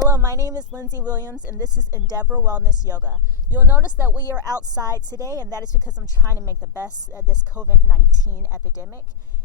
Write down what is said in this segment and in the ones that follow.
Hello, my name is Lindsay Williams, and this is Endeavor Wellness Yoga. You'll notice that we are outside today, and that is because I'm trying to make the best of this COVID-19 epidemic.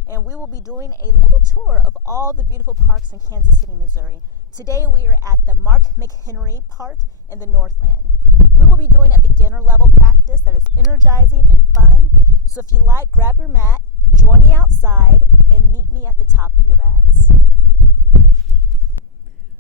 And we will be doing a little tour of all the beautiful parks in Kansas City, Missouri. Today we are at the Mark McHenry Park in the Northland. We will be doing a beginner level practice that is energizing and fun. So if you like, grab your mat, join me outside, and meet me at the top of your mats.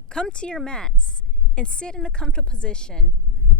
Come to your mats and sit in a comfortable position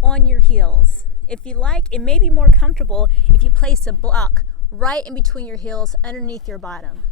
on your heels. If you like, it may be more comfortable if you place a block right in between your heels underneath your bottom.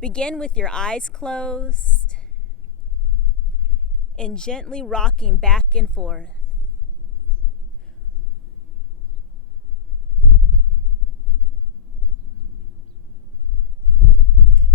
Begin with your eyes closed and gently rocking back and forth.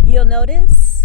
You'll notice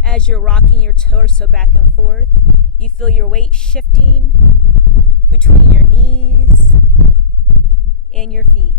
as you're rocking your torso back and forth, you feel your weight shifting between your knees and your feet.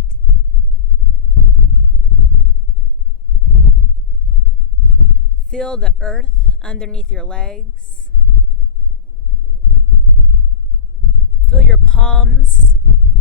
Feel the earth underneath your legs. Feel your palms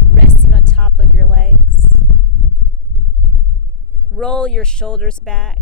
resting on top of your legs. Roll your shoulders back,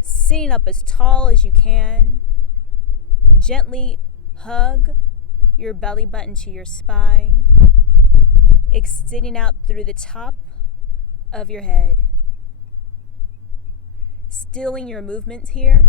sitting up as tall as you can. Gently hug your belly button to your spine, extending out through the top of your head. Stilling your movements here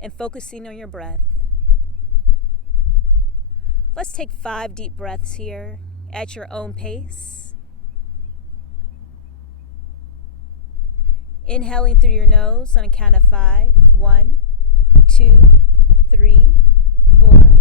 and focusing on your breath. Let's take 5 deep breaths here at your own pace. Inhaling through your nose on a count of 5. 1, 2, 3, 4,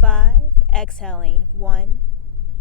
5. Exhaling. 1,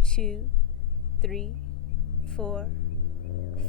2, 3, 4,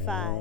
5.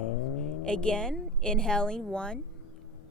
Again, inhaling. 1,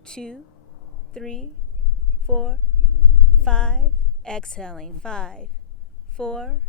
2, 3, 4, 5. Exhaling. 5, 4,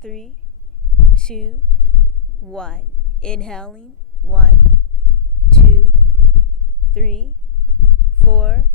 3, 2, 1. Inhaling. 1, 2, 3, 4,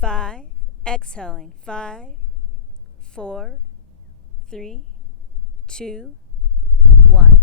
5. Exhaling. 5, 4, 3, 2, 1.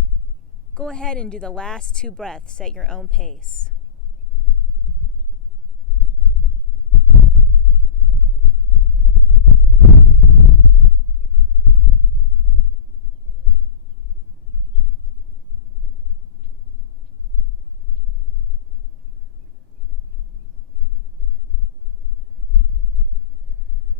Go ahead and do the last 2 breaths at your own pace.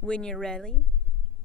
When you're ready,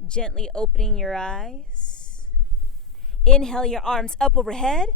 gently opening your eyes. Inhale your arms up overhead.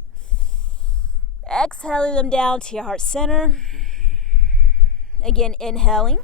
Exhaling them down to your heart center. Again, inhaling.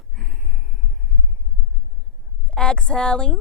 Exhaling.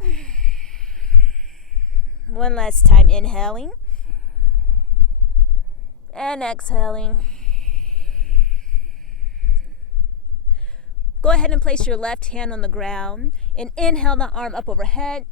One last time, inhaling. And exhaling. Go ahead and place your left hand on the ground and inhale the arm up overhead.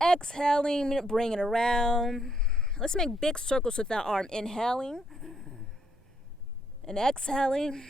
Exhaling, bring it around. Let's make big circles with that arm. Inhaling and exhaling.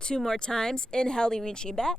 2 more times. Inhaling, reaching back.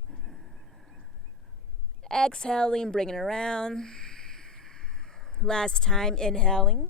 Exhaling, bring it around. Last time, inhaling.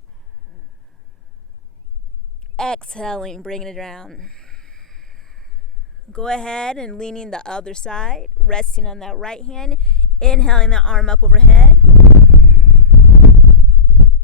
Exhaling, bringing it around. Go ahead and leaning the other side, resting on that right hand. Inhaling the arm up overhead.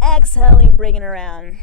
Exhaling, bring it around.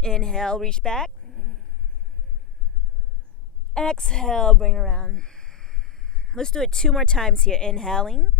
Inhale, reach back. Exhale, bring it around. Let's do it 2 more times here. Inhaling.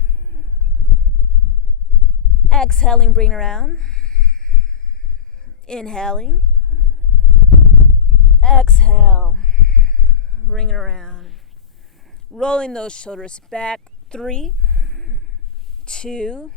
Exhaling, bring it around. Inhaling. Exhale. Bring it around. Rolling those shoulders back. 3, 2,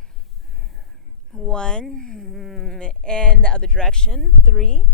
1. And the other direction. 3,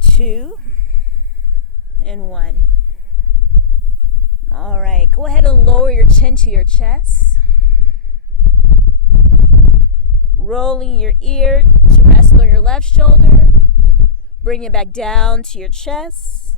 2, and 1. All right. Go ahead and lower your chin to your chest. Rolling your ear to rest on your left shoulder. Bring it back down to your chest.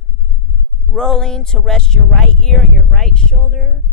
Rolling to rest your right ear and your right shoulder.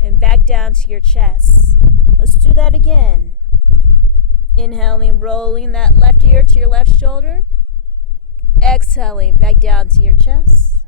And back down to your chest. Let's do that again. Inhaling, rolling that left ear to your left shoulder. Exhaling, back down to your chest.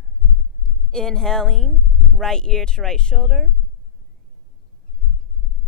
Inhaling, right ear to right shoulder.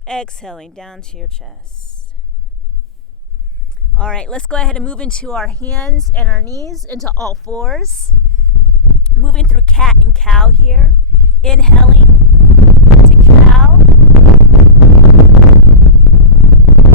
Exhaling, down to your chest. All right, let's go ahead and move into our hands and our knees into all fours. Moving through cat and cow here. Inhaling to cow.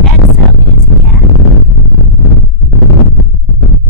Exhaling into cat.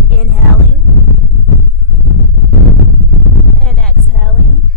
Inhaling and exhaling.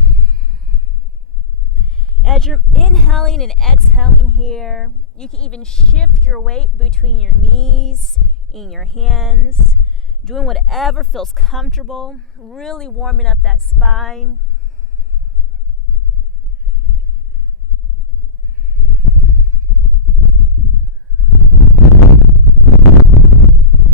As you're inhaling and exhaling here, you can even shift your weight between your knees and your hands, doing whatever feels comfortable, really warming up that spine.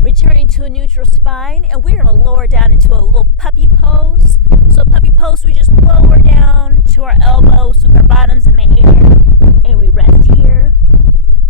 Returning to a neutral spine, and we're going to lower down into a little puppy pose. So puppy pose, we just lower down to our elbows with our bottoms in the air, and we rest here,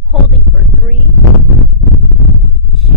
holding for 3, 2,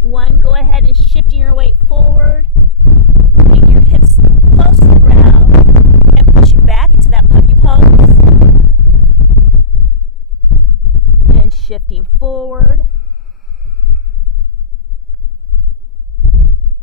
1. Go ahead and shifting your weight forward, bring your hips close to the ground, and pushing back into that puppy pose, and shifting forward.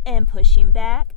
And pushing back.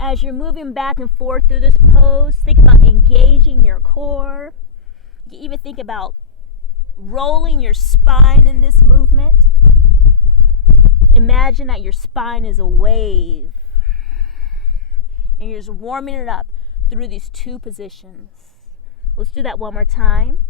As you're moving back and forth through this pose, think about engaging your core. You can even think about rolling your spine in this movement. Imagine that your spine is a wave and you're just warming it up through these 2 positions. Let's do that one more time.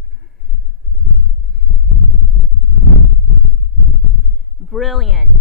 Brilliant.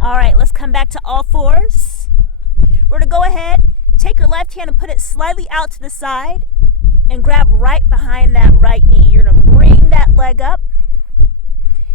All right, let's come back to all fours. We're going to go ahead, take your left hand and put it slightly out to the side and grab right behind that right knee. You're going to bring that leg up.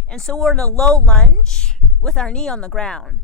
And so we're in a low lunge with our knee on the ground.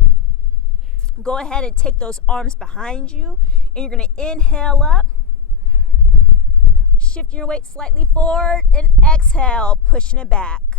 Go ahead and take those arms behind you, and you're going to inhale up. Shift your weight slightly forward and exhale, pushing it back.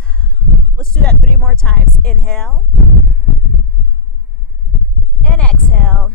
Let's do that 3 more times. Inhale. And exhale.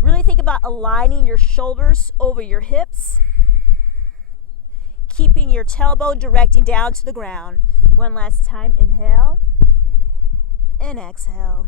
Really think about aligning your shoulders over your hips, keeping your tailbone directing down to the ground. One last time. Inhale and exhale.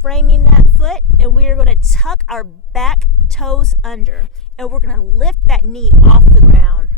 Framing that foot, and we are going to tuck our back toes under, and we're going to lift that knee off the ground.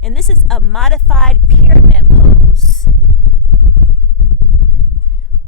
And this is a modified pyramid pose.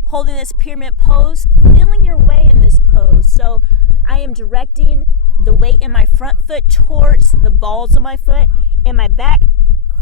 Holding this pyramid pose, feeling your way in this pose. So I am directing the weight in my front foot towards the balls of my foot, and my back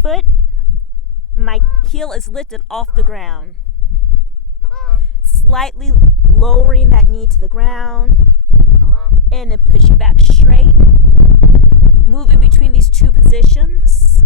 foot, my heel is lifted off the ground. Slightly lowering that knee to the ground, and then pushing back straight. Moving between these 2 positions.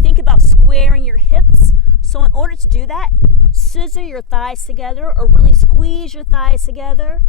Think about squaring your hips. So in order to do that, scissor your thighs together or really squeeze your thighs together,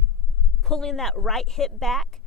pulling that right hip back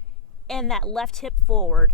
and that left hip forward.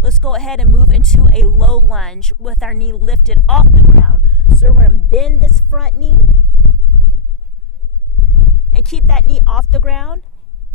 Let's go ahead and move into a low lunge with our knee lifted off the ground. So we're going to bend this front knee and keep that knee off the ground.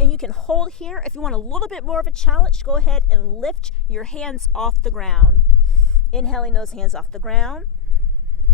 And you can hold here. If you want a little bit more of a challenge, go ahead and lift your hands off the ground. Inhaling those hands off the ground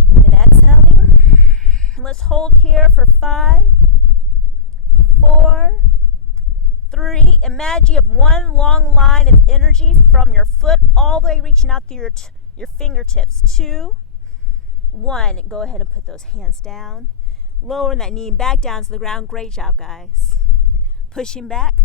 and exhaling. Let's hold here for 5, 4, 3. Imagine you have one long line of energy from your foot all the way reaching out through your fingertips. 2, 1. Go ahead and put those hands down. Lowering that knee back down to the ground. Great job, guys. Pushing back.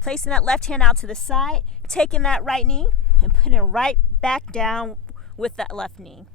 Placing that left hand out to the side. Taking that right knee and putting it right back down with that left knee.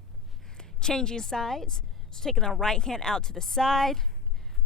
Changing sides. So taking the right hand out to the side.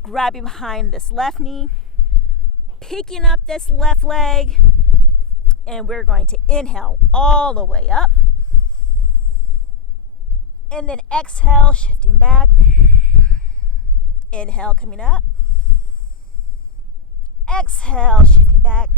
Grabbing behind this left knee. picking up this left leg, and we're going to inhale all the way up. And then exhale, shifting back. Inhale, coming up. Exhale, shifting back.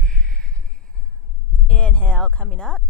Inhale, coming up.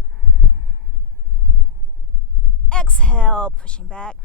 Exhale, pushing back.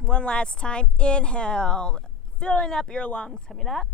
One last time. Inhale, filling up your lungs, coming up.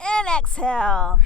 And exhale,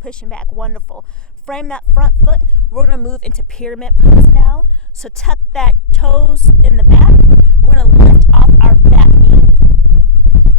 pushing back. Wonderful. Frame that front foot. We're going to move into pyramid pose now. So tuck that toes in the back. We're going to lift off our back knee.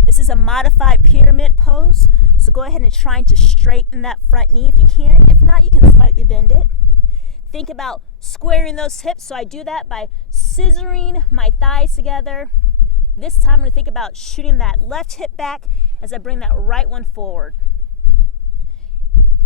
This is a modified pyramid pose. So go ahead and try to straighten that front knee if you can. If not, you can slightly bend it. Think about squaring those hips. So I do that by scissoring my thighs together. This time I'm going to think about shooting that left hip back as I bring that right one forward.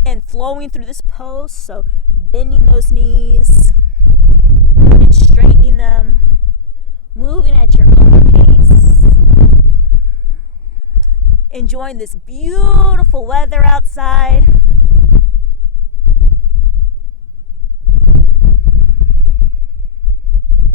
And flowing through this pose, so bending those knees and straightening them, moving at your own pace, enjoying this beautiful weather outside.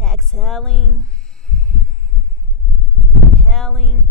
Exhaling, inhaling.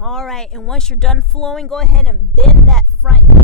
All right, and once you're done flowing, go ahead and bend that front knee.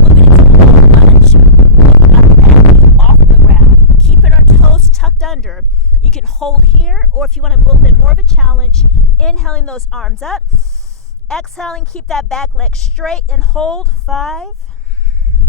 Moving into a little lunge. Lift up that knee off the ground. Keeping our toes tucked under. You can hold here, or if you want a little bit more of a challenge, inhaling those arms up. Exhaling, keep that back leg straight and hold. 5,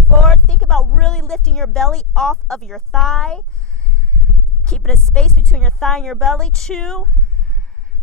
4. Think about really lifting your belly off of your thigh. Keeping a space between your thigh and your belly. 2,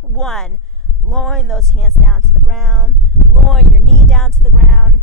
1. Lowering those hands down to the ground. Lowering your knee down to the ground.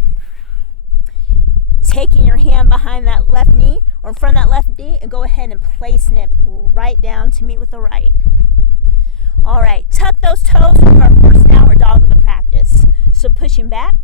Taking your hand behind that left knee or in front of that left knee and go ahead and placing it right down to meet with the right. All right, tuck those toes for our first downward dog of the practice. So pushing back.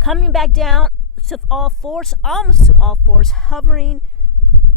Coming back down to all fours, almost to all fours, hovering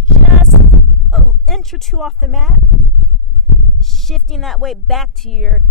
just an inch or two off the mat. Shifting that weight back to your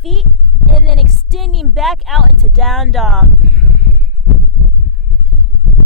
feet and then extending back out into down dog.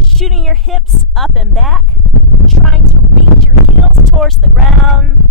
Shooting your hips up and back. Trying to reach your heels towards the ground.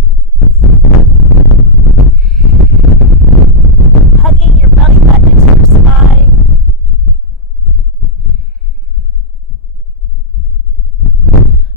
Hugging your belly button into your spine.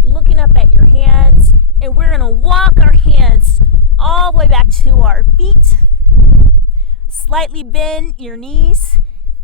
Looking up at your hands, and we're going to walk our hands all the way back to our feet. Slightly bend your knees,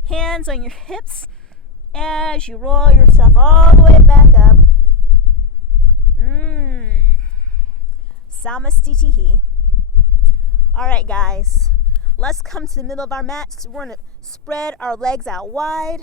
hands on your hips as you roll yourself all the way back up. Samastitihi. All right, guys, let's come to the middle of our mat. So we're going to spread our legs out wide.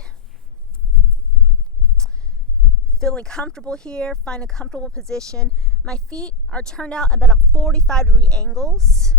Feeling comfortable here, find a comfortable position. My feet are turned out at about 45-degree angles.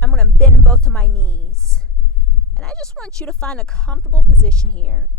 I'm going to bend both of my knees. And I just want you to find a comfortable position here.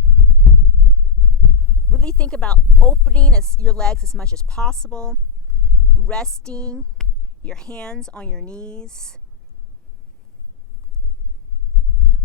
Really think about opening your legs as much as possible. Resting your hands on your knees.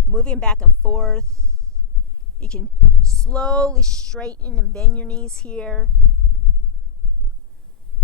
Moving back and forth. You can slowly straighten and bend your knees here.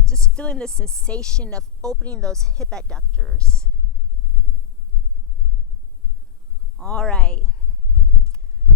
Just feeling the sensation of opening those hip adductors. All right.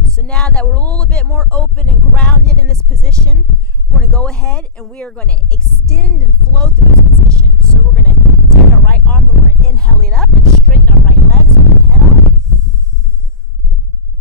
So now that we're a little bit more open and grounded in this position, we're going to go ahead and we are going to extend and flow through this position. So we're going to take our right arm and we're going to inhale it up and straighten our right leg. So inhale.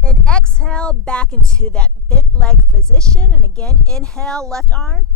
And exhale back into that bent leg position. And again, inhale, left arm.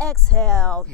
Exhale,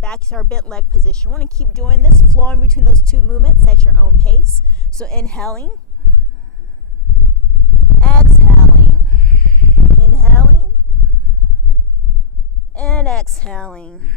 back to our bent leg position. We're going to keep doing this, flowing between those two movements at your own pace. So inhaling. Exhaling. Inhaling. And exhaling.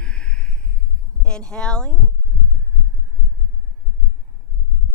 Inhaling.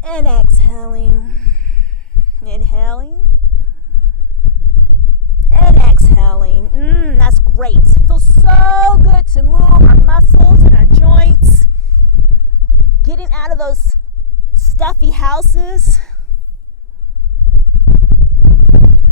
And exhaling. Inhaling. And exhaling. That's great. It feels so good to move our muscles and our joints, getting out of those stuffy houses.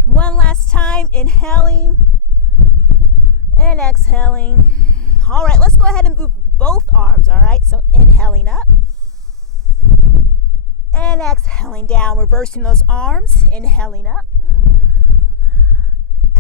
One last time, inhaling and exhaling. All right, let's go ahead and move both arms, all right? So inhaling up and exhaling down, reversing those arms, inhaling up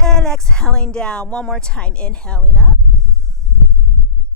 and exhaling down. One more time, inhaling up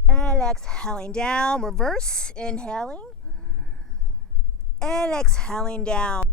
and exhaling down, reverse, inhaling and exhaling down.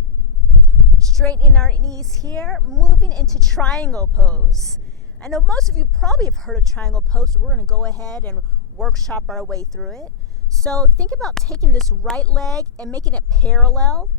Straightening our knees here, moving into triangle pose. I know most of you probably have heard of triangle pose, so we're going to go ahead and workshop our way through it. So think about taking this right leg and making it parallel,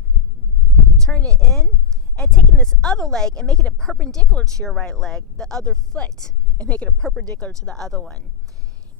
turn it in, and taking this other leg and making it perpendicular to your right leg, the other foot, and making it perpendicular to the other one.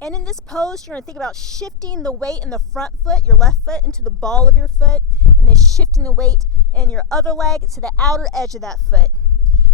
And in this pose, you're going to think about shifting the weight in the front foot, your left foot, into the ball of your foot, and then shifting the weight in your other leg to the outer edge of that foot.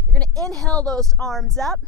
You're going to inhale those arms up,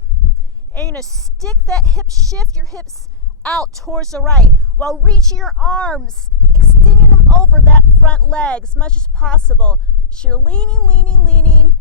and you're going to stick that hip, shift your hips out towards the right while reaching your arms, extending them over that front leg as much as possible. So you're leaning, leaning, leaning,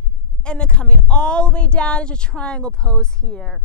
and then coming all the way down into triangle pose here.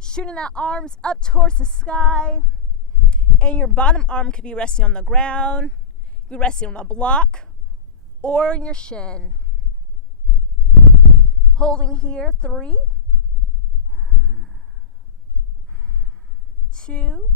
Shooting that arms up towards the sky, and your bottom arm could be resting on the ground, be resting on a block, or in your shin. Holding here, 3, 2,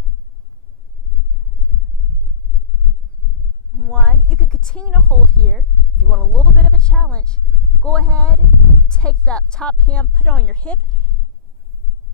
1. You could continue to hold here. If you want a little bit of a challenge, go ahead, take that top hand, put it on your hip,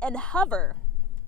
and hover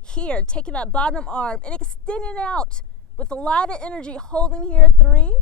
here, taking that bottom arm and extending it out with a lot of energy, holding here, 3,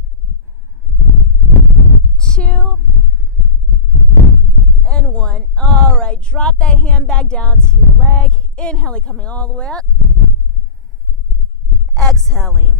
2, and 1. All right, drop that hand back down to your leg. Inhaling, coming all the way up. Exhaling.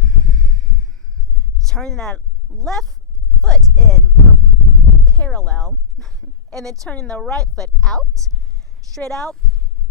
Turning that left foot in parallel, and then turning the right foot out, straight out.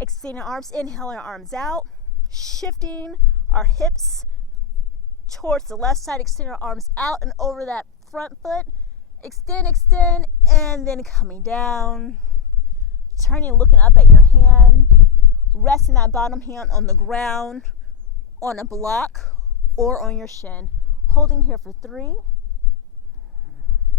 Extending our arms, inhaling our arms out, shifting our hips towards the left side, extending our arms out and over that front foot. Extend, extend, and then coming down. Turning and looking up at your hand. Resting that bottom hand on the ground, on a block, or on your shin. Holding here for 3,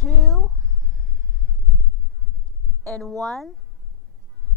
2, and 1.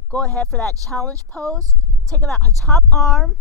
Go ahead for that challenge pose. Taking that top arm,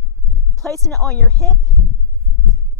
placing it on your hip,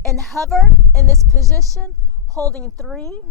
and hover in this position, holding 3,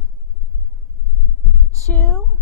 2,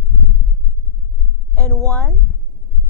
and 1.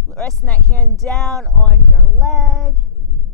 Resting that hand down on your leg.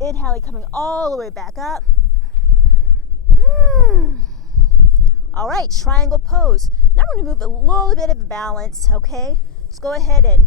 Inhaling, coming all the way back up. All right, triangle pose. Now we're going to move a little bit of balance, okay? Let's go ahead and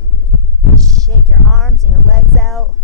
shake your arms and your legs out.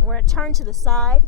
We're going to turn to the side.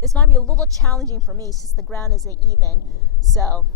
This might be a little challenging for me since the ground isn't even. So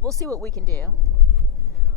we'll see what we can do.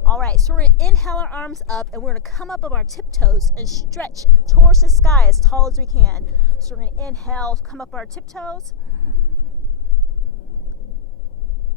All right, so we're going to inhale our arms up, and we're going to come up on our tiptoes and stretch towards the sky as tall as we can. So we're going to inhale, come up on our tiptoes,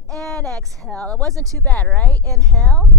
and exhale. It wasn't too bad, right? Inhale.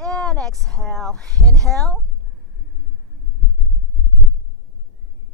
And exhale. Inhale.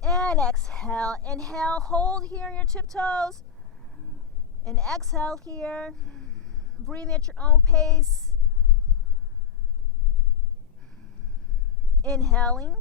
And exhale. Inhale, hold here on your tiptoes. And exhale here. Breathe at your own pace. Inhaling.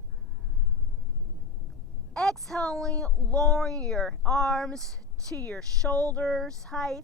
Exhaling, lowering your arms to your shoulders height.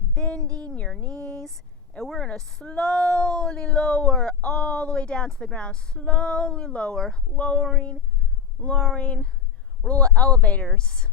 Bending your knees. And we're going to slowly lower all the way down to the ground. Slowly lower. Lowering, lowering. We're little elevators.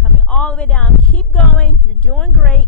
Coming all the way down. Keep going. You're doing great.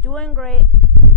Doing great.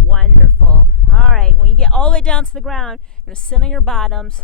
Wonderful. All right. When you get all the way down to the ground, you're going to sit on your bottoms.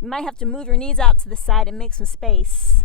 You might have to move your knees out to the side and make some space.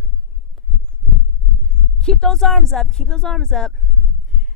Keep those arms up. Keep those arms up.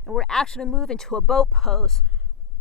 And we're actually moving to a boat pose.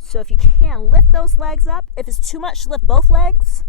So if you can, lift those legs up. If it's too much to lift both legs,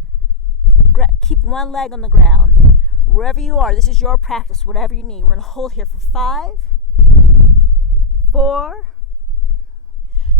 keep one leg on the ground. Wherever you are, this is your practice, whatever you need. We're going to hold here for 5, 4,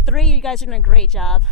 3. You guys are doing a great job.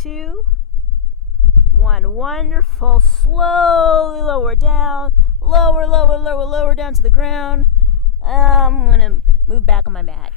2, 1. Wonderful. Slowly lower down. Lower down to the ground. I'm going to move back on my mat.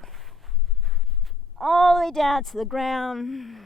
All the way down to the ground.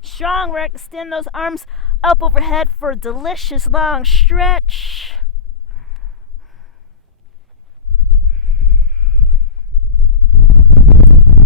Strong work. Extend those arms up overhead for a delicious long stretch.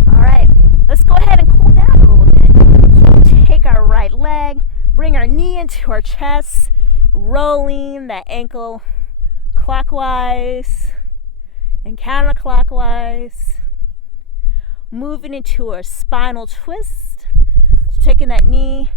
All right, let's go ahead and cool down a little bit. So take our right leg, bring our knee into our chest, rolling that ankle clockwise and counterclockwise. Moving into a spinal twist. So taking that knee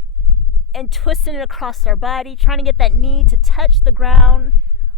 and twisting it across our body, trying to get that knee to touch the ground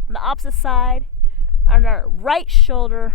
on the opposite side, on our right shoulder,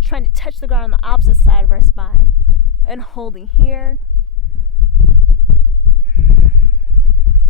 trying to touch the ground on the opposite side of our spine, and holding here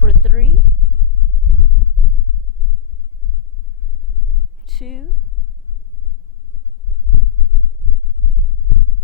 for 3, 2,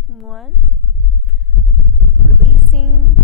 1. Releasing,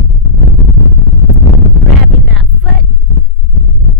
grabbing that foot,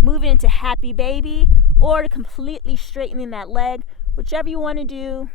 moving into happy baby, or to completely straightening that leg, whichever you want to do,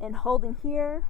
and holding here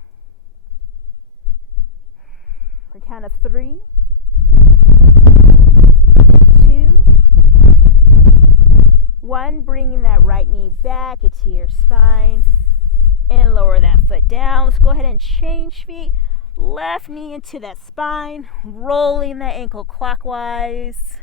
for count of 3, 2, 1. Bringing that right knee back into your spine and lower that foot down. Let's go ahead and change feet. Left knee into that spine, rolling that ankle clockwise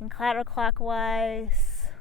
and counterclockwise.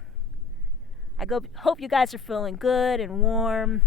Hope you guys are feeling good and warm.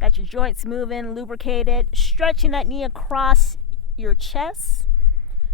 Got your joints moving, lubricated. Stretching that knee across your chest.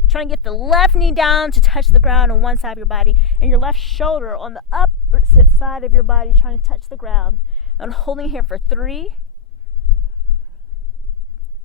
Trying to get the left knee down to touch the ground on one side of your body, and your left shoulder on the opposite side of your body trying to touch the ground. And holding here for 3,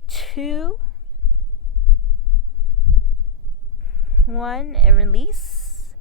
2, 1, and release.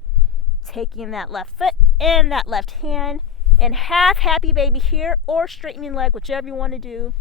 Taking that left foot and that left hand and half happy baby here, or straightening leg, whichever you want to do.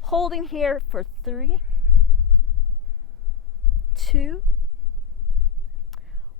Holding here for 3, 2,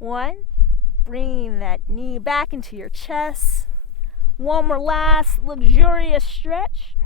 1. Bringing that knee back into your chest. One more last luxurious stretch.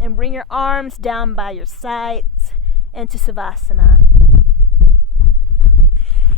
And bring your arms down by your sides into Savasana.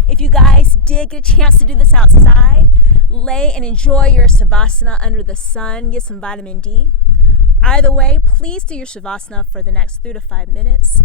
If you guys did get a chance to do this outside, lay and enjoy your Savasana under the sun, get some vitamin D. Either way, please do your Savasana for the next 3 to 5 minutes.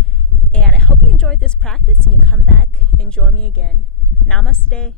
And I hope you enjoyed this practice and you come back and join me again. Namaste.